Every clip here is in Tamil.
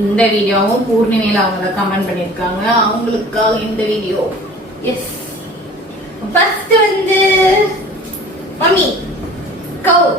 இந்த வீடியோவும் பூர்ணிமையில அவங்க கமெண்ட் பண்ணிருக்காங்க. அவங்களுக்காக இந்த வீடியோ. எஸ், ஃபர்ஸ்ட் வந்து மம்மி கவ்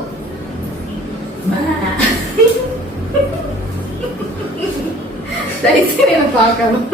பார்க்கணும்.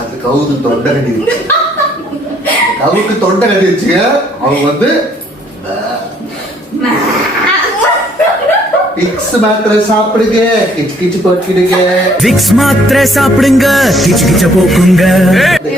அது கவுது தொண்டை கட்டி கவுக்கு தொண்டை கட்டி வச்சுங்க. அவங்க வந்து விக்ஸ் மாத்திரை சாப்பிடுங்க, கிச்சு கிச்சு போக்கிடுங்க. விக்ஸ் மாத்திரை சாப்பிடுங்க, கிச்சு கிச்ச போக்குங்க.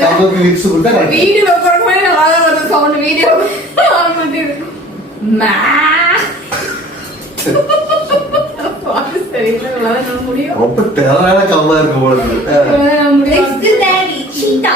கவுக்கு விக்ஸ் கொடுத்தா வீடியோ போறப்ப நல்லா வருது சவுண்ட். வீடியோ ஆன் பண்ணிடு. ரொம்ப தேவையான கவமா இருக்கு போல. நெக்ஸ்ட் டாடி சீட்டா.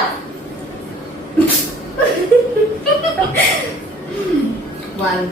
1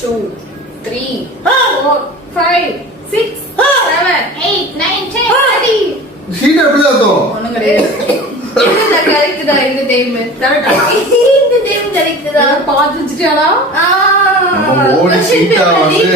2 3 4 5 6 7 8 9 10 11. சீட்டா எப்படி அர்த்தம்? ஒண்ணும் கிடையாது. இந்த கரெக்ட் தான். இந்த டைம் கரெக்ட்டா? இந்த டைம் கரெக்ட் தான். பாத்து வச்சிட்டியாடா? ஓடி சீட்டா வந்து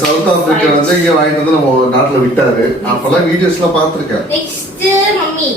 சவுத் ஆப்பிரிக்கா வந்து இங்க வாங்கிட்டு வந்து நம்ம நாட்டுல விட்டாரு. அப்பெல்லாம் வீடியோஸ்லாம் பாத்துருக்கேன். Next mummy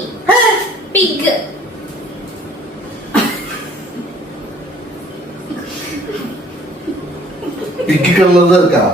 big. பிக்கி கலர்ல தான் இருக்கா?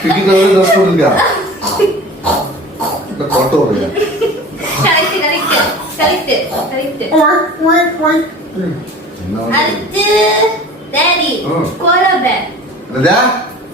பிக்கி கலர்ல ட்ரெஸ் போட்டுருக்கா? இந்த கோட்டை வருங்க. Correct correct correct correct. அடுத்து டாடி கோலா பேர். என்னடா?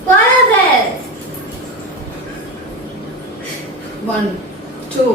கோலா பேர். 1 2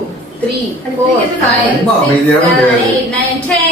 3 4 5 ரொம்ப அமைதியான 8 9 10.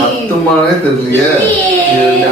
கத்துமானே தெரியலையே.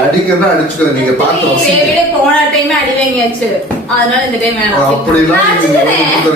அடிக்கிறதா அடிச்சுக்க. நீங்க பார்த்து வீடியோ போன டைம் அடி வாங்கியாச்சு. அதனால இந்த டைம் வேணாம். அப்படிலாம்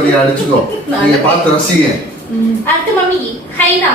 நீங்க அடிச்சுக்கோ. நீங்க பார்த்து ரசிங்க. அடுத்து mummy hyena.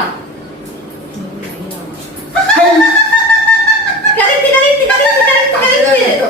Correct correct correct correct.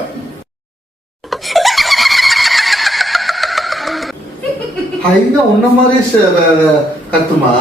Hyena உன்ன மாதிரி கத்துமா?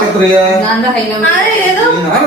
கத்துறியா?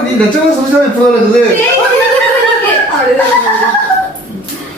நீ நச்சமா சொல்லிச்சா இப்ப இருக்குது.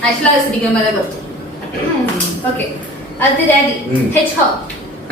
ஆக்சுவலா சிரிக்கிற மாதிரி தான் கத்தும். ஓகே, அடுத்து டாடி ஹெட்ஜ்ஹாக்.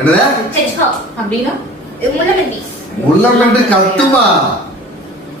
என்னடா ஹெட்ஜ்ஹாக் அப்படினா முள்ளமண்டி. முள்ளமண்டி கத்துமா?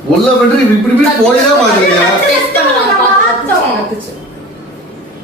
முள்ளமண்டி இப்படி இப்படி போயிடா பாக்குறியா?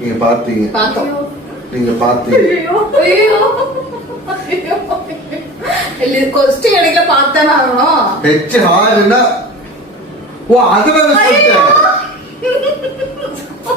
நீங்க பாத்தீங்க. பார்த்தோம். நீங்க பாத்தீங்க. ஐயோ இல்ல கொஸ்டின் எடுக்க பார்த்தானே ஆகணும். ஹெச் ஹார்னா ஓ அதுல சொல்லிட்டேன்.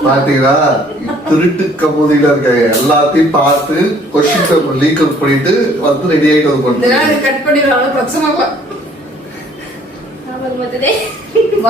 பாத்தீங்களா? திருட்டு கம்போதில இருக்க எல்லாத்தையும் பார்த்து கொஸ்டின் பேப்பர் லீக் அவுட் பண்ணிட்டு வந்து ரெடி ஆயிட்டு வந்து இதெல்லாம் கட் பண்ணிடுறாங்க. பிரச்சனை இல்ல. நாம மத்ததே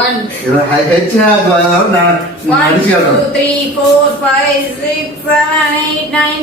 1 இது ஹெச் ஹார் நான் அடிச்சு 1 2 3 4 5 6 7 8 9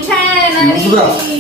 10.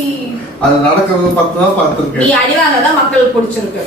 அது நடக்கிறது பார்த்தா பார்த்திருக்கேன். நீ அடி வாங்கதான் மக்களுக்கு பிடிச்சிருக்கு.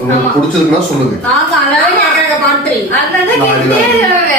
உங்களுக்கு பிடிச்சிருக்குன்னா சொல்லுங்க. நாங்க அழகா கேக்குறாங்க பார்ட் 3. அதனால கேட்டே இருக்காங்க.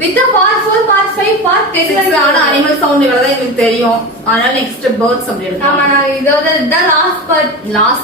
வித் பார்ட் 4 பார்ட் 5 பார்ட் 10 ஆன அனிமல் சவுண்ட் இவ்வளவு தான் எனக்கு தெரியும். அதனால நெக்ஸ்ட் பேர்ட்ஸ் அப்படி இருக்கு. ஆமா, நான் இதோட இதான் லாஸ்ட்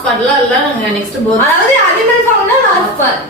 பார்ட்ல இல்ல. நாங்க நெக்ஸ்ட் பேர்ட்ஸ், அதாவது அனிமல் சவுண்ட்னா லாஸ்ட் பார்ட்.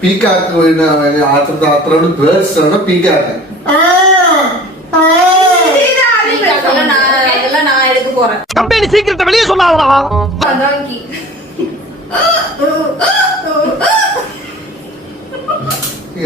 பீகாக் ஆத்திரோட பேர்ட்ஸ் பீகாக். நான் எடுக்க போறேன். கம்பெனி சீக்கிரத்தை வெளியே சொல்லாதடா. அதான் கீ.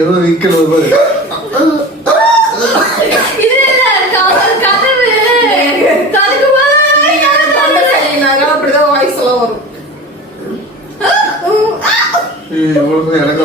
ஏதோ வீக்கல் வருது. இது இல்ல கதவு. கதவு மாதிரி யார தொண்டை சரியில்லைனாங்க. அப்படிதான் வாய்ஸ் எல்லாம் வரும். எனக்கு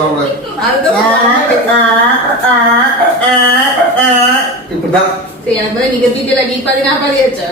இப்படிதான். சரி, எனக்கு நீங்க டீட்டெயிலா நீ பாதி நான் பாதி ஆச்சு.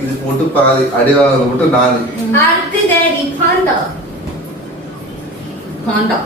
இது போட்டு பாதி அடிவாங்க மட்டும் நாலு. அடுத்து டாடி பாண்டா. பாண்டா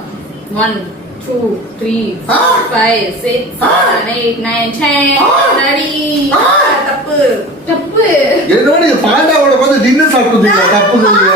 1 2 3 4 5 6 7 8 9 10. டாடி தப்பு தப்பு. என்னோட பாண்டாவோட வந்து டின்னர் சாப்பிடுறீங்க. தப்பு சொல்லுங்க.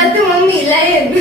அது mummy lion.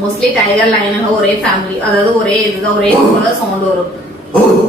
Mostly tiger lion ஒரே ஃபேமிலி. அதாவது ஒரே இதுதான், ஒரே சவுண்ட் வரும்.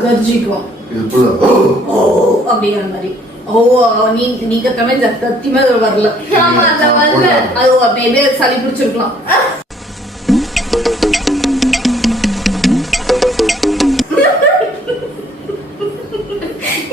கர்ஜிக்கும் அப்படிங்கிற மாதிரி. ஓ நீ கத்தமே சத்தியமா அது வரல. ஆமா அது வரல. அது மேபி சளி பிடிச்சிருக்கலாம்.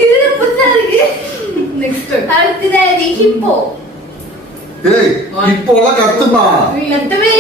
இது புதுசா இருக்கு. நெக்ஸ்ட் அடுத்தது ஹிப்போ. ஏய் இப்போலாம் கத்துமா கத்துவே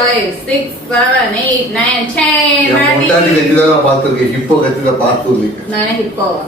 5 6 7 8 9 10 முன்னாடி கத்திதான் பாத்துருக்கேன். இப்போ கத்தில பார்த்தது நானே ஹிப்போவா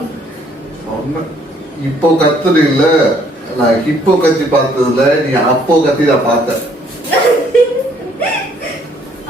இப்போ கத்துது இல்ல. நான் ஹிப்போ கத்தி பார்த்ததுல நீ அப்போ கத்தி நான் பார்த்தேன்.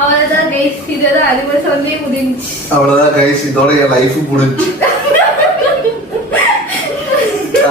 அவ்வளவுதான் கைஸ், இதுதான் அனிமல் சவுண்டே முடிஞ்சுச்சு. அவ்வளவுதான் கைஸ், இதோட என் லைஃப் முடிஞ்சு.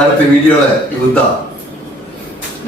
அடுத்த வீடியோல இதுதான்.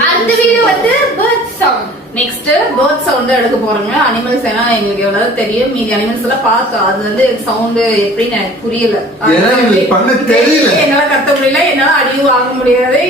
அடுத்த வீடியோ வந்து bird sound. Next bird sound எடுக்க போறோங்க. அனிமல்ஸ் எல்லாம் எங்களுக்கு எவ்வளவு தெரியும், மீதி அனிமல்ஸ் எல்லாம் பார்த்தோம். அது வந்து சவுண்ட் எப்படின்னு எனக்கு புரியல. என்னால கத்த முடியல, என்னால அடியும் வாங்க முடியாது.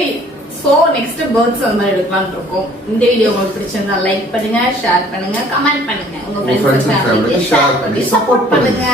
சோ நெக்ஸ்ட் பேர்ட் சவுண்ட் தான் எடுக்கலாம்னு இருக்கோம். இந்த வீடியோ உங்களுக்கு பிடிச்சிருந்தா லைக் பண்ணுங்க, ஷேர் பண்ணுங்க, கமெண்ட் பண்ணுங்க, உங்க ஃப்ரெண்ட்ஸ் அண்ட் ஃபேமிலிக்கு ஷேர் பண்ணி சப்போர்ட் பண்ணுங்க.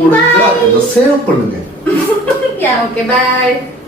முடிஞ்சா சேவ் பண்ணுங்க. Yeah okay bye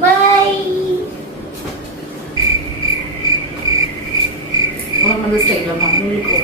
bye. நம்ம ஸ்டைல்ல தான் உங்களுக்கு.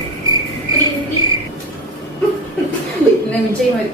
என்ன விஜய் மாதிரி